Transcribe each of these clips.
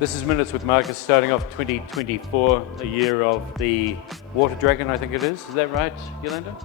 This is Minutes with Marcus, starting off 2024, a year of the water dragon, I think it is. Is that right, Yolanda?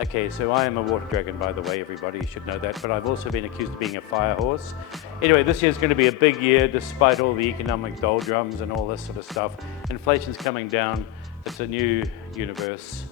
Okay, so I am a water dragon, by the way, everybody should know that, but I've also been accused of being a fire horse. Anyway, this year's going to be a big year despite all the economic doldrums and all this sort of stuff. Inflation's coming down, it's a new universe.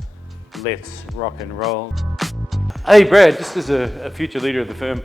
Let's rock and roll. Hey Brad, just as a future leader of the firm,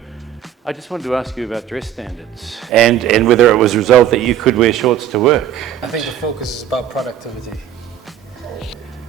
I just wanted to ask you about dress standards and whether it was a result that you could wear shorts to work. I think the focus is about productivity,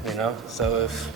you know, so if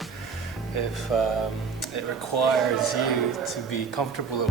it requires you to be comfortable.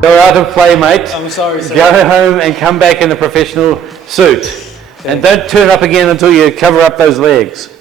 Go out and play, mate. I'm sorry, sir. Go home and come back in a professional suit. And don't turn up again until you cover up those legs.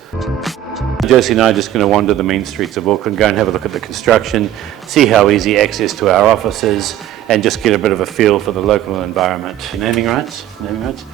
Josie and I are just going to wander the main streets of Auckland, go and have a look at the construction, see how easy access to our office is, and just get a bit of a feel for the local environment. Naming rights? Naming rights?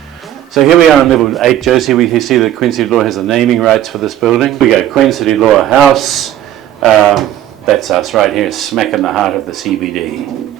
So here we are on level 8, Josie. We see that Queen City Law has the naming rights for this building. We go Queen City Law House. That's us right here, smack in the heart of the CBD.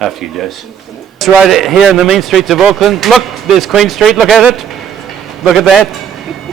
After you, Josie. It's right here in the main streets of Auckland. Look, there's Queen Street. Look at it. Look at that.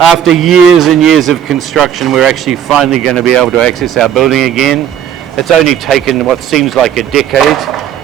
After years and years of construction, we're actually finally going to be able to access our building again. It's only taken what seems like a decade.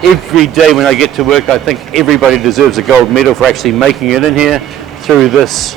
Every day when I get to work, I think everybody deserves a gold medal for actually making it in here through this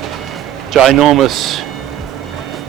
ginormous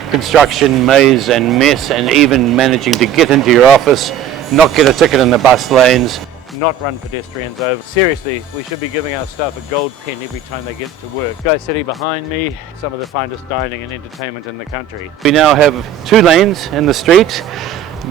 construction maze and mess, and even managing to get into your office, not get a ticket in the bus lanes, not run pedestrians over. Seriously, we should be giving our staff a gold pen every time they get to work. Guys sitting behind me, some of the finest dining and entertainment in the country. We now have 2 lanes in the street.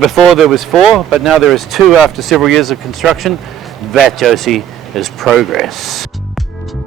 Before there was 4, but now there is 2 after several years of construction. That, Josie, is progress.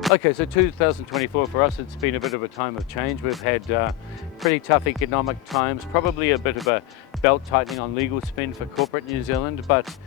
Okay, so 2024 for us, it's been a bit of a time of change. We've had pretty tough economic times, probably a bit of a belt tightening on legal spend for corporate New Zealand, but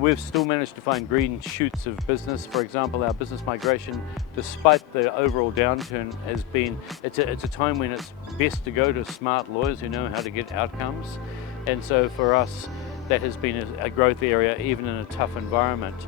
we've still managed to find green shoots of business. For example, our business migration, despite the overall downturn, has been, it's a time when it's best to go to smart lawyers who know how to get outcomes. And so for us, that has been a growth area, even in a tough environment.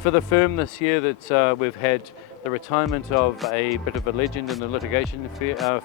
For the firm this year, that we've had the retirement of a bit of a legend in the litigation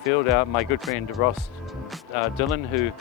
field, my good friend Ross Dillon, who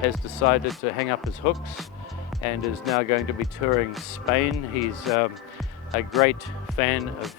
has decided to hang up his hooks and is now going to be touring Spain. He's a great fan of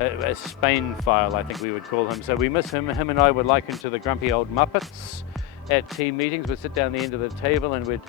a Spain-phile, I think we would call him. So we miss him. Him and I were likened to the grumpy old Muppets. At team meetings, we'd sit down the end of the table and we'd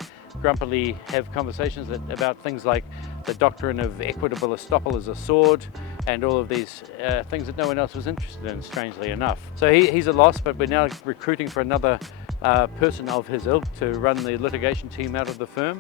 grumpily have conversations about things like the doctrine of equitable estoppel as a sword and all of these things that no one else was interested in, strangely enough. So he's a loss, but we're now recruiting for another person of his ilk to run the litigation team out of the firm.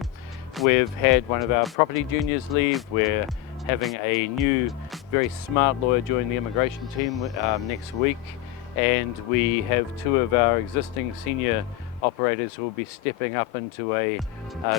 We've had one of our property juniors leave. We're having a new, very smart lawyer join the immigration team next week. And we have 2 of our existing senior operators who will be stepping up into a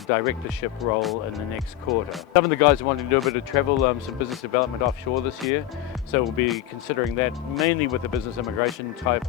directorship role in the next quarter. Some of the guys are wanting to do a bit of travel, some business development offshore this year, so we'll be considering that mainly with the business immigration type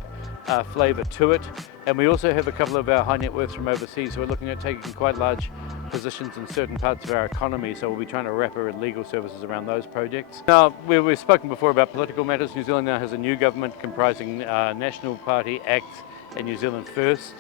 flavour to it. And we also have a couple of our high net worths from overseas who are looking at taking quite large positions in certain parts of our economy, so we'll be trying to wrap our legal services around those projects. Now, we've spoken before about political matters. New Zealand now has a new government comprising National Party, ACT and New Zealand First.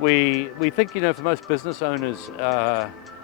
We think, you know, for most business owners,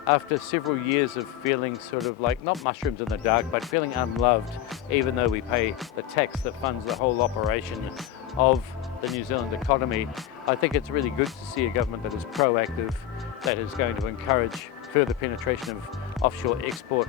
after several years of feeling sort of like, not mushrooms in the dark, but feeling unloved, even though we pay the tax that funds the whole operation of the New Zealand economy, I think it's really good to see a government that is proactive, that is going to encourage further penetration of offshore export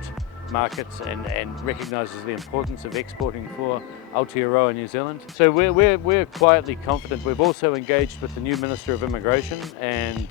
markets and recognises the importance of exporting for Aotearoa New Zealand. So we're quietly confident. We've also engaged with the new Minister of Immigration, and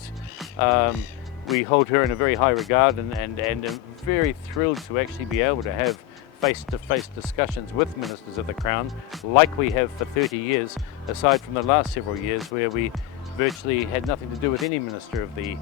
we hold her in a very high regard, and am very thrilled to actually be able to have face-to-face discussions with ministers of the Crown, like we have for 30 years, aside from the last several years where we virtually had nothing to do with any minister of the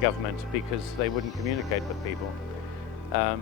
government because they wouldn't communicate with people.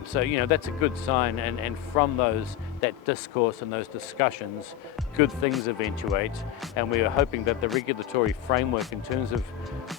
So, you know, that's a good sign, and from that discourse and those discussions, good things eventuate, and we are hoping that the regulatory framework in terms of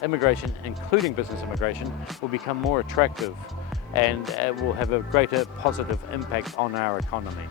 immigration, including business immigration, will become more attractive and will have a greater positive impact on our economy.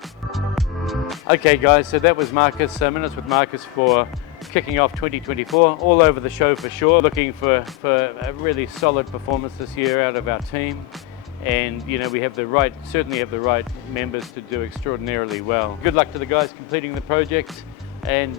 Okay guys, so that was Marcus, Minutes with Marcus for kicking off 2024, all over the show for sure. Looking for a really solid performance this year out of our team. And you know, we have certainly have the right members to do extraordinarily well. Good luck to the guys completing the project. And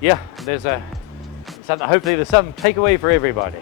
yeah, hopefully there's some takeaway for everybody.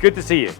Good to see you.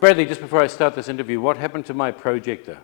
Bradley, just before I start this interview, what happened to my projector?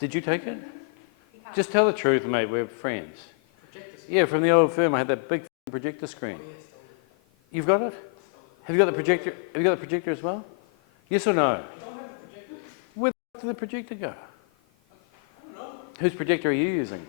Did you take it? Just tell the truth, mate, we're friends. Yeah, from the old firm, I had that big projector screen. You've got it? Have you got the projector? Have you got the projector as well? Yes or no? I don't have the projector. Where did the projector go? I don't know. Whose projector are you using?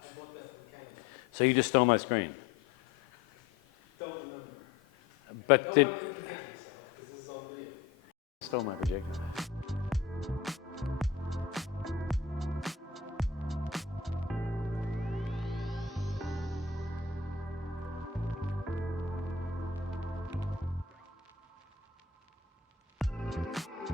I bought that from Canada. So you just stole my screen? Don't remember. But Don't did... want to protect yourself, because this is on video. Stole my projector.